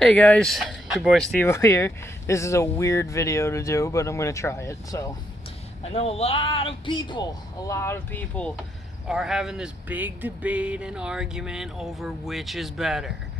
Hey guys, your boy Steve here. This is a weird video to do, but I'm gonna try it. So, I know a lot of people are having this big debate and argument over which is better,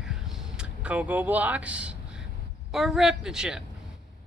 Coco blocks or ReptiChip.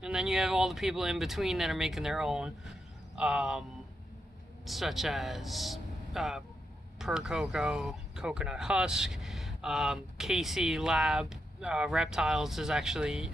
And then you have all the people in between that are making their own, such as Per Coco, Coconut Husk, KC Lab. Reptiles is actually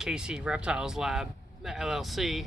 KC Reptiles Lab LLC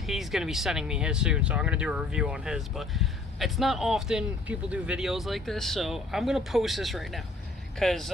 he's going to be sending me his soon, so I'm going to do a review on his. But it's not often people do videos like this, so I'm going to post this right now because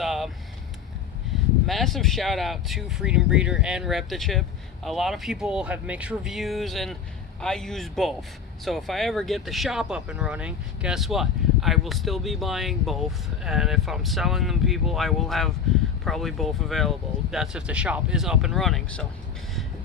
massive shout out to Freedom Breeder and ReptiChip. A lot of people have mixed reviews, and I use both. So if I ever get the shop up and running, guess what? I will still be buying both, and if I'm selling them to people, I will have probably both available. That's if the shop is up and running. So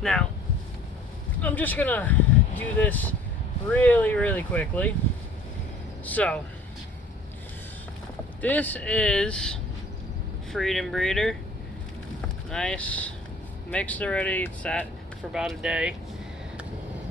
now I'm just gonna do this really quickly. So this is Freedom Breeder, nice, mixed already. It's sat for about a day.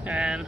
And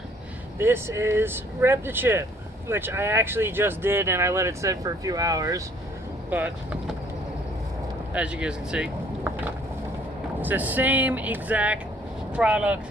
this is ReptiChip, which I actually just did, and I let it sit for a few hours. But as you guys can see, it's the same exact product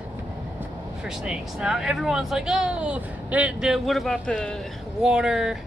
for snakes. Now everyone's like, oh, what about the water,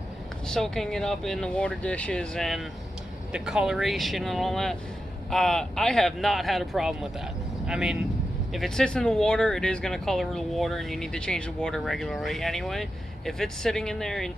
soaking it up in the water dishes and the coloration and all that? I have not had a problem with that. I mean, if it sits in the water, it is going to color the water, and you need to change the water regularly anyway. If it's sitting in there and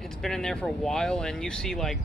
it's been in there for a while and you see like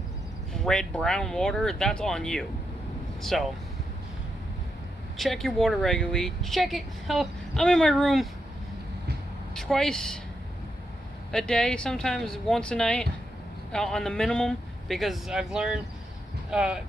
red-brown water, that's on you. So check your water regularly. Check it. Hell, I'm in my room twice a day, sometimes once a night on the minimum, because I've learned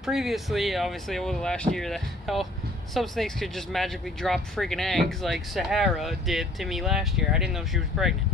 previously, obviously over the last year, that hell, some snakes could just magically drop freaking eggs like Sahara did to me last year. I didn't know she was pregnant.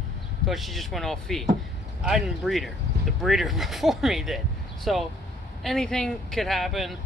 Thought she just went off feed. I didn't breed her. The breeder before me did. So anything could happen.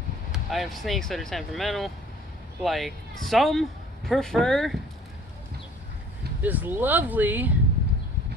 I have snakes that are temperamental. Like, some prefer this lovely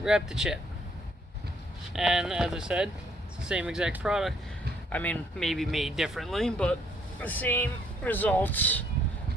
ReptiChip. And as I said, it's the same exact product. I mean, maybe made differently, but the same results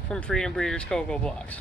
from Freedom Breeder's Coco blocks.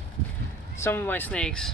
Some of my snakes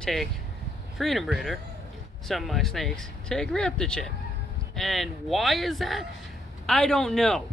take Freedom Breeder, some of my snakes take ReptiChip. And why is that? I don't know.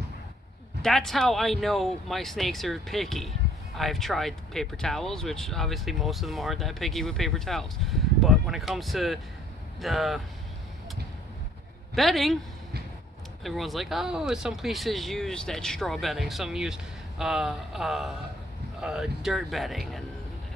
That's how I know my snakes are picky. I've tried paper towels, which obviously most of them aren't that picky with paper towels. But when it comes to the bedding, everyone's like, oh, some places use that straw bedding, some use dirt bedding, and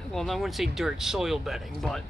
well, I wouldn't say dirt, soil bedding, but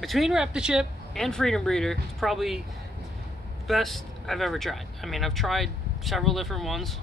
between ReptiChip and Freedom Breeder, it's probably the best I've ever tried. I mean, I've tried several different ones,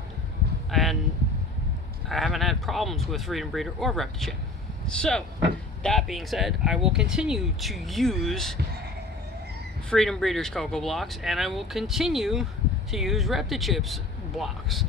and I haven't had problems with Freedom Breeder or ReptiChip. So, that being said, I will continue to use Freedom Breeder's Coco blocks, and I will continue to use ReptiChip's blocks.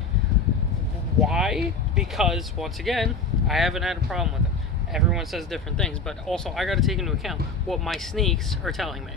Why? Because, once again, I haven't had a problem with them. Everyone says different things, but also I got to take into account what my snakes are telling me.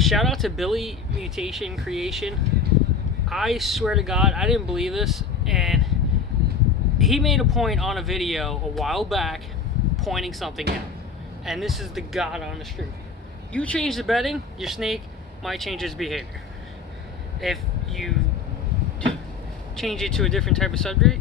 Shout out to Billy Mutation Creation. I swear to God, I didn't believe this, and he made a point on a video a while back pointing something out. And this is the God honest truth. You change the bedding, your snake might change its behavior. If you change it to a different type of substrate,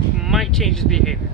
it might change its behavior.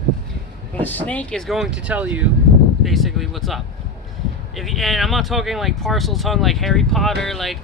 And the snake is going to tell you basically what's up. And I'm not talking like parcel tongue like Harry Potter, like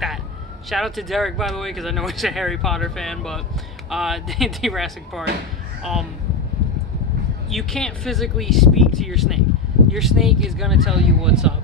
that. Shout out to Derek, by the way, because I know he's a Harry Potter fan, but the Jurassic Park. You can't physically speak to your snake. Your snake is going to tell you what's up.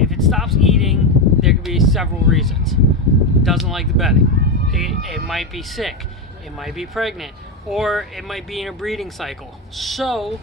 If it stops eating, there could be several reasons. It doesn't like the bedding. It might be sick. It might be pregnant. Or it might be in a breeding cycle. So,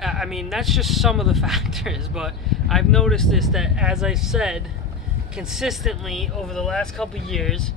I mean, that's just some of the factors. But I've noticed this, that as I said, consistently over the last couple of years,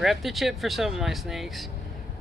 ReptiChip for some of my snakes,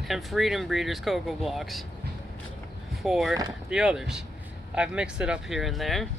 and Freedom Breeders Coco blocks for the others. I've mixed it up here and there.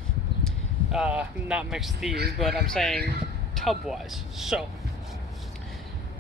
Not mixed these, but I'm saying tub-wise. So,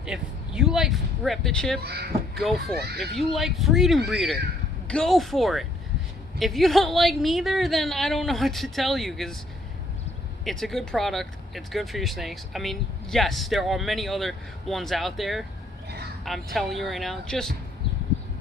if you like ReptiChip, go for it. If you like Freedom Breeder, go for it. If you don't like neither, then I don't know what to tell you, because it's a good product. It's good for your snakes. I mean, yes, there are many other ones out there. I'm telling you right now, just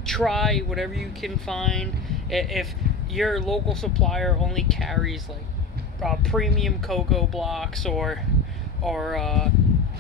try whatever you can find. If your local supplier only carries like premium Coco blocks, or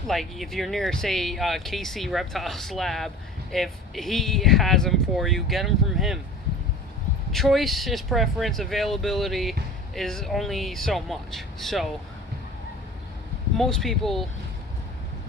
like if you're near, say, KC Reptiles Lab, if he has them for you, get them from him. Choice is preference, availability is only so much. So most people,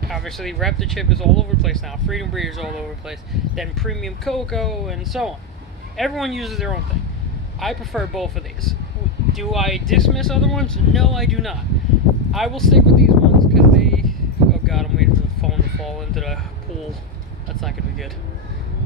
obviously ReptiChip is all over the place now, Freedom Breeder is all over the place, then premium Coco and so on. Everyone uses their own thing. I prefer both of these. Do I dismiss other ones? No, I do not. I will stick with these ones because they... Oh god, I'm waiting for the phone to fall into the pool. That's not going to be good.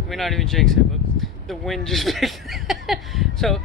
We're not even jinxing it, but the wind just picked. So,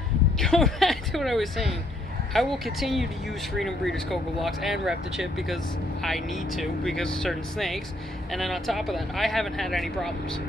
going back to what I was saying, I will continue to use Freedom Breeders Coco blocks and ReptiChip because I need to, because of certain snakes. And then on top of that, I haven't had any problems.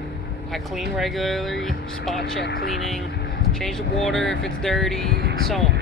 I clean regularly, spot check cleaning, change the water if it's dirty, and so on.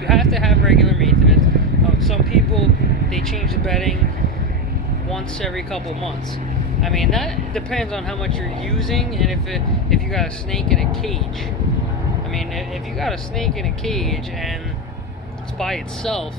You have to have regular maintenance. Some people, they change the bedding once every couple months. I mean, that depends on how much you're using and if you got a snake in a cage. I mean, if you got a snake in a cage and it's by itself,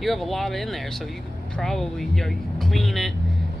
you have a lot in there, so you could probably, you clean it,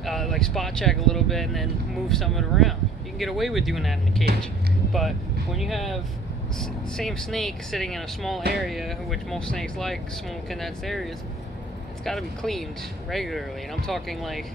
like spot check a little bit, and then move some of it around. You can get away with doing that in a cage. But when you have same snake sitting in a small area, which most snakes like, small condensed areas, it's got to be cleaned regularly. And I'm talking like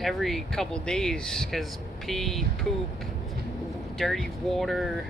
every couple days, because pee, poop, dirty water,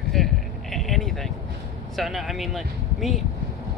anything. So no, I mean, like me,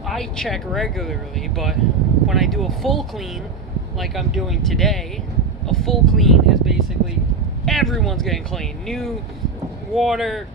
I check regularly, but when I do a full clean like I'm doing today, a full clean is basically everyone's getting clean. New water,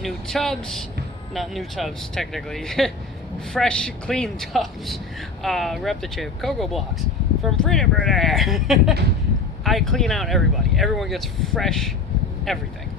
new tubs, not new tubs technically, fresh clean tubs, ReptiChip Coco blocks from Freedom Breeder. I clean out everybody. Everyone gets fresh everything,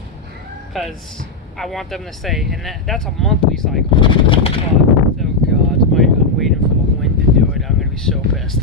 because I want them to stay, and that's a monthly cycle. But, oh god, I'm waiting for the wind to do it. I'm gonna be so pissed.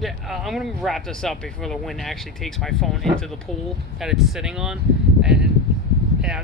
Yeah, I'm gonna wrap this up before the wind actually takes my phone into the pool that it's sitting on, and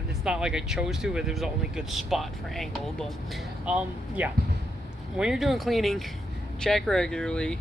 it's not like I chose to, but it was the only good spot for angle. But yeah, when you're doing cleaning, check regularly.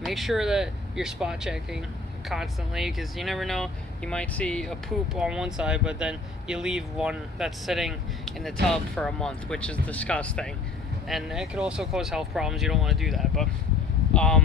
Make sure that you're spot checking constantly, because you never know, you might see a poop on one side, but then you leave one that's sitting in the tub for a month, which is disgusting, and it could also cause health problems. You don't want to do that. But I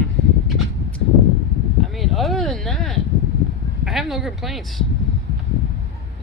mean, other than that, I have no complaints.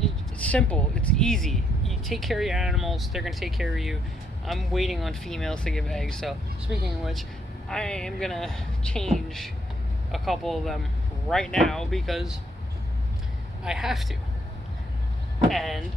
It's simple, it's easy. You take care of your animals, they're gonna take care of you. I'm waiting on females to give eggs, so speaking of which, I am gonna change a couple of them right now because I have to, and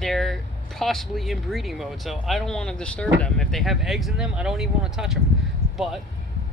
they're possibly in breeding mode, so I don't want to disturb them. If they have eggs in them, I don't even want to touch them, but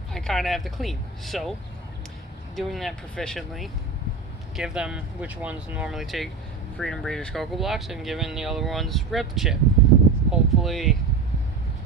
I kind of have to clean. So doing that proficiently, give them which ones normally take Freedom Breeders Coco blocks, and giving the other ones ReptiChip. Hopefully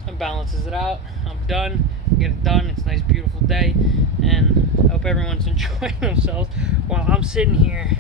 it balances it out. I'm done. Get it done. It's a nice beautiful day, and I hope everyone's enjoying themselves while I'm sitting here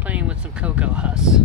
playing with some Coco husks.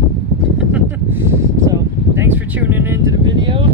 So thanks for tuning into the video.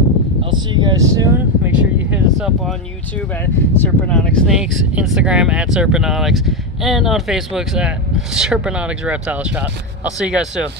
I'll see you guys soon. Make sure you hit us up on YouTube at Serpenotics Snakes, Instagram at Serpenotics, and on Facebook at Serpenotics Reptile Shop. I'll see you guys soon.